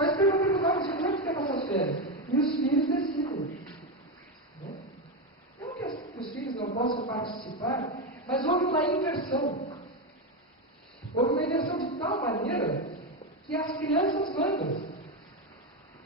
pais perguntavam assim, como é que quer passar as férias? E os filhos decidem. Né? Não que os filhos não possam participar, mas houve uma inversão. Houve uma inversão de tal maneira que as crianças mandam.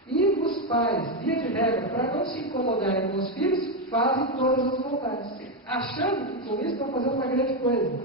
E os pais, via de regra, para não se incomodarem com os filhos, fazem todas as vontades, achando que com isso estão fazendo uma grande coisa.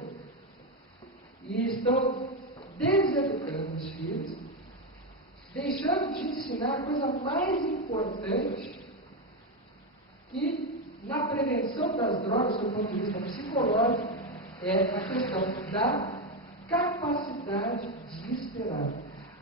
E estão deseducando os filhos, deixando de ensinar a coisa mais importante, que na prevenção das drogas, do ponto de vista psicológico, é a questão da capacidade de esperar,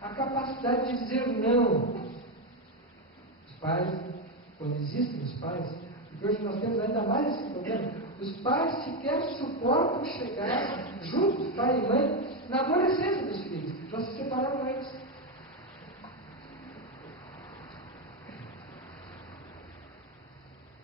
a capacidade de dizer não. Os pais, quando existem os pais, porque hoje nós temos ainda mais esse problema, os pais sequer suportam chegar juntos, pai e mãe, na adolescência dos filhos. Já se separaram antes.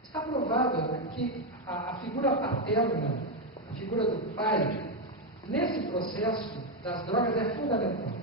Está provado que a figura paterna, a figura do pai, nesse processo das drogas é fundamental.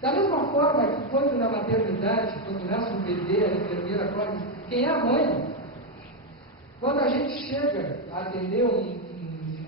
Da mesma forma que quando na maternidade, quando nasce um bebê, a enfermeira acorda, quem é a mãe? Quando a gente chega a atender um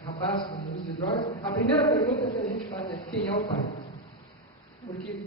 rapaz com uso de drogas, a primeira pergunta que a gente faz é quem é o pai? Porque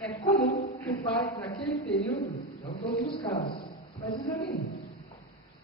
é comum que o pai, naquele período, não todos os casos, mas examine,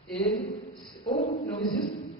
ele ou não existe,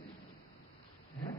né?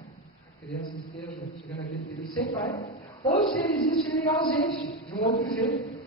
A criança esteja chegando naquele período sem pai, ou se ele existe, ele é ausente, de um outro jeito,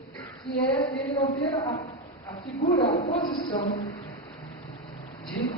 que é ele não ter a figura, a posição de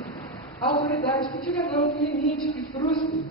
autoridade que diga não, que limite, que frustre.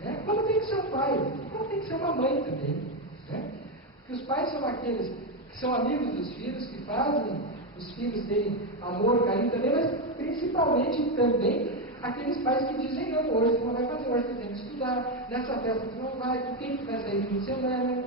Né? Como tem que ser um pai, como tem que ser uma mãe também. Né? Porque os pais são aqueles que são amigos dos filhos, que fazem os filhos terem amor, carinho também, mas principalmente também aqueles pais que dizem não, hoje tu não vai fazer, hoje tu tem que estudar, nessa festa tu não vai, com quem tu vai sair fim de semana,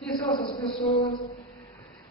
quem são essas pessoas?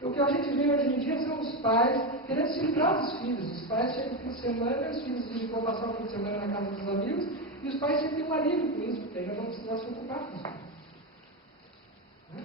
O que a gente vê hoje em dia são os pais querendo se livrar dos filhos. Os pais chegam no fim de semana, os filhos dizem que vão passar o fim de semana na casa dos amigos, e os pais sempre têm um alívio com isso, porque ainda vão precisar se ocupar com isso. Né?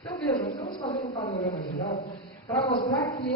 Então vejam, estamos fazendo um panorama geral para mostrar que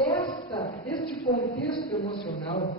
este contexto emocional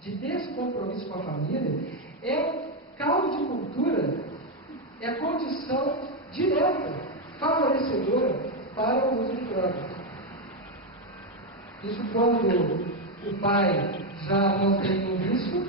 de descompromisso com a família é caldo de cultura, é condição direta, favorecedora para o uso de drogas. Isso quando o pai já não tem um vício,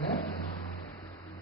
né?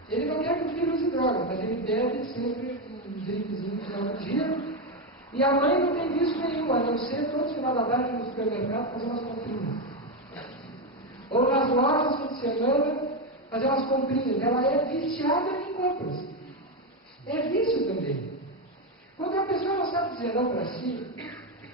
Ele não quer que o filho use drogas, mas ele bebe sempre um drinkzinho no final do dia. E a mãe não tem vício nenhum, a não ser todo final da tarde no supermercado fazer umas comprinhas. Ou nas lojas, fim de semana, fazer umas comprinhas. Ela é viciada em compras. É vício também. Quando a pessoa não sabe dizer não para si,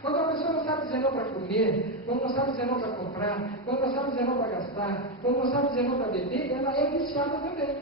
quando a pessoa não sabe dizer não para comer, quando não sabe dizer não para comprar, quando não sabe dizer não para gastar, quando não sabe dizer não para beber, ela é viciada também.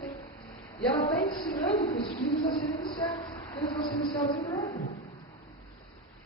E ela está ensinando para os filhos a serem viciados. Eles vão ser viciados em droga.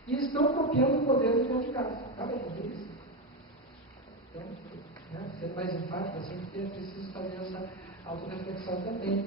E estão copiando o poder do dono de casa. Tá bem, é isso. Então, sendo mais enfático, assim, porque é preciso fazer essa autorreflexão também.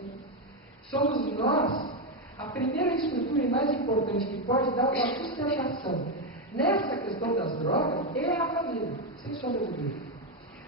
Somos nós a primeira estrutura e mais importante que pode dar uma sustentação nessa questão das drogas é a família, sem sombra de dúvida.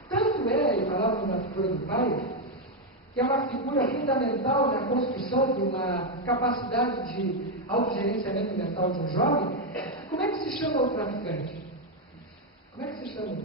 Tanto é, e falávamos na figura do pai, que é uma figura fundamental na construção de uma capacidade de autogerenciamento mental de um jovem. Como é que se chama o traficante? Como é que se chama?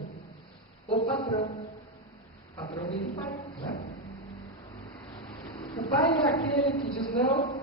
O patrão. O patrão vem do pai, não é? O pai é aquele que diz não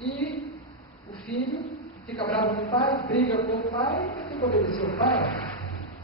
e o filho fica bravo com o pai, briga com o pai e tem que obedecer o pai.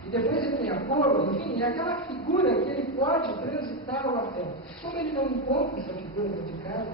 E depois ele tem acordo, enfim, é aquela figura que ele pode transitar ao afeto. Como ele não encontra essa figura dentro de casa,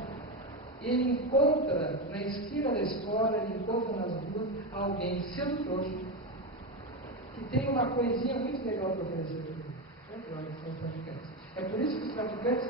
ele encontra na esquina da escola, ele encontra nas ruas alguém sedutor que tem uma coisinha muito legal para oferecer. São os traficantes. É por isso que os traficantes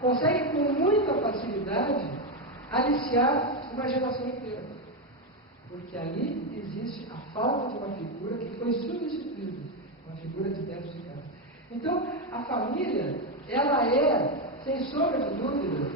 conseguem com muita facilidade aliciar uma geração inteira. Porque ali existe a falta de uma figura que foi substituída, uma figura de dentro de casa. Então, a família, ela é, sem sombra de dúvida,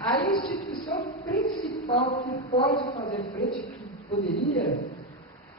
a instituição principal que pode fazer frente, que poderia,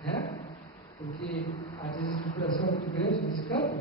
né, porque a desestruturação é muito grande nesse campo,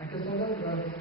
a questão das drogas.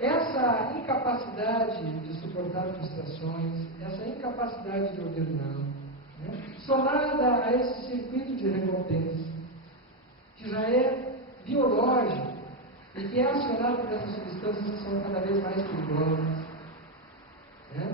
Essa incapacidade de suportar frustrações, essa incapacidade de ouvir não, né? Somada a esse circuito de recompensa, que já é biológico e que é acionado por essas substâncias que são cada vez mais perigosas, né?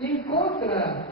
Encontra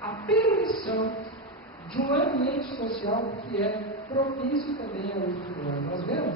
a permissão de um ambiente social que é propício também ao uso de drogas. Nós vemos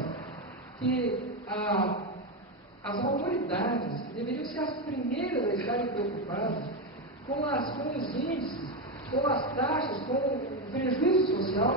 que as autoridades, que deveriam ser as primeiras a estarem preocupadas com os índices, com as taxas, com o prejuízo social,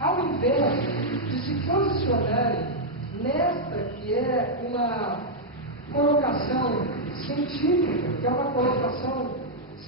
ao invés de se posicionarem nesta que é uma colocação científica, que é uma colocação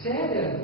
séria,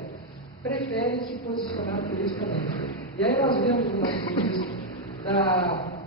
preferem se posicionar politicamente. E aí nós vemos uma ministra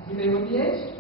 do meio ambiente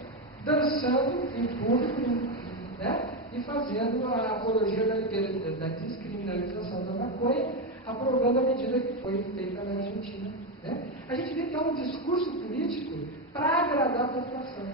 dançando em público, né, e fazendo a apologia da descriminalização da maconha, aprovando a medida que foi feita na Argentina. Né? A gente vê que é um discurso político para agradar a população.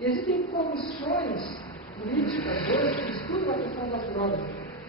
Existem comissões políticas hoje que estudam a questão das drogas,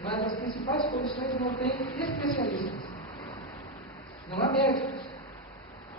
mas as principais comissões não têm especialistas. Não há médicos.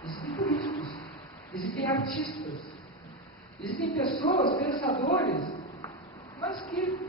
Existem políticos. Existem artistas. Existem pessoas, pensadores, mas que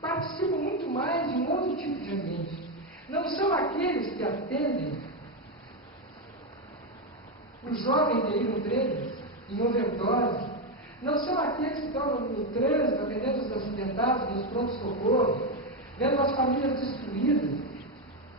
participam muito mais de um outro tipo de ambiente. Não são aqueles que atendem o jovem que ir no trem, em overdose. Não são aqueles que estão no trânsito, atendendo os acidentados, nos prontos-socorro, vendo as famílias destruídas,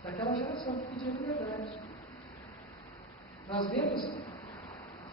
daquela geração que pedia liberdade. Nós vemos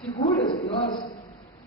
figuras que nós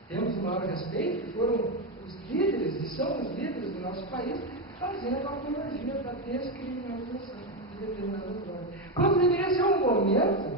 temos o maior respeito, que foram os líderes, e são os líderes do nosso país, fazendo a apologia da descriminalização de determinadas drogas. Quando deveria ser um momento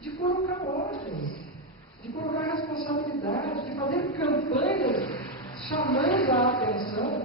de colocar ordem, de colocar responsabilidade, de fazer campanhas chamando a atenção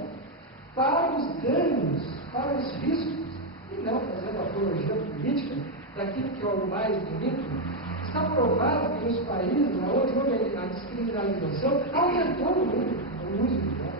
para os danos, para os riscos, e não fazendo apologia política daquilo que é o mais bonito. Está provado que nos países onde houve a descriminalização, aumentou o uso de drogas.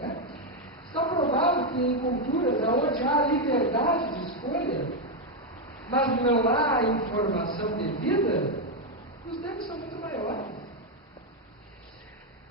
Né? Está provado que em culturas onde há liberdade de escolha, mas não há informação devida, os danos são muito maiores.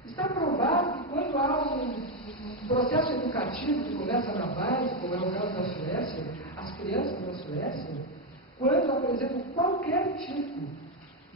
Está provado que quando há um processo educativo que começa na base, como é o caso da Suécia, as crianças na Suécia, quando apresentam qualquer tipo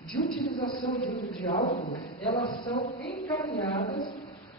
de utilização de uso de álcool, elas são encaminhadas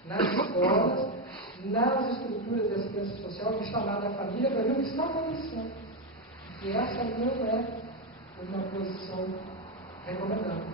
nas escolas, nas estruturas de assistência social, chamada família, para ver o que está acontecendo. E essa não é uma posição recomendada.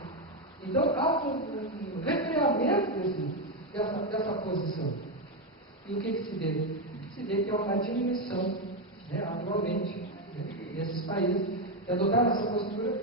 Então, há um refreamento dessa posição. E o que se vê? Se vê que é uma diminuição, né, atualmente, né, nesses países, de adotar essa postura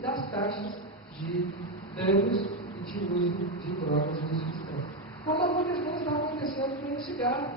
das taxas de danos e de uso de drogas e de substâncias. Como está acontecendo com o cigarro.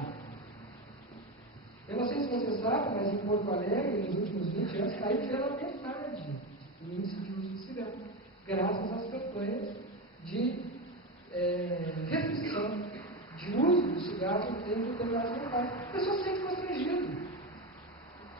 Eu não sei se você sabe, mas em Porto Alegre, nos últimos 20 anos, caiu pela metade o índice de uso de cigarro, graças às campanhas de restrição de uso do cigarro em determinados locais. A pessoa se sente constrangida.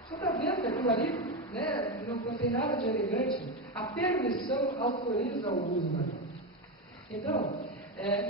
Você está vendo que aquilo ali, né, não tem nada de elegante. A permissão autoriza o uso ali. Então,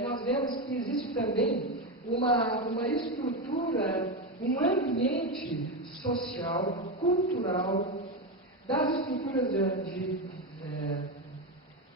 nós vemos que existe também uma estrutura, um ambiente social, cultural, das estruturas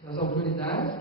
das autoridades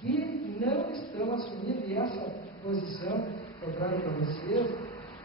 que não estão assumindo, e essa posição que eu trago para vocês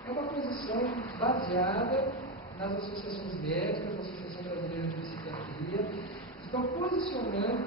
é uma posição baseada nas associações médicas, na Associação Brasileira de Psiquiatria, que estão posicionando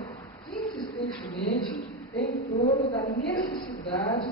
insistentemente em torno da necessidade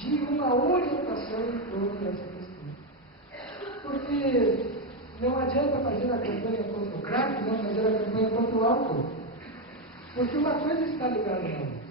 de uma orientação em torno dessa questão. Porque não adianta fazer a campanha contra o crack, não fazer a campanha contra o álcool. Porque uma coisa está ligada à outra.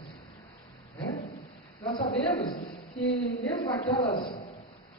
Né? Nós sabemos que mesmo aquelas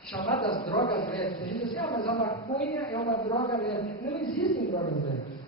chamadas drogas leves, a gente diz assim, mas a maconha é uma droga leve. Não existem drogas leves.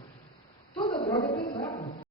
Toda droga é pesada.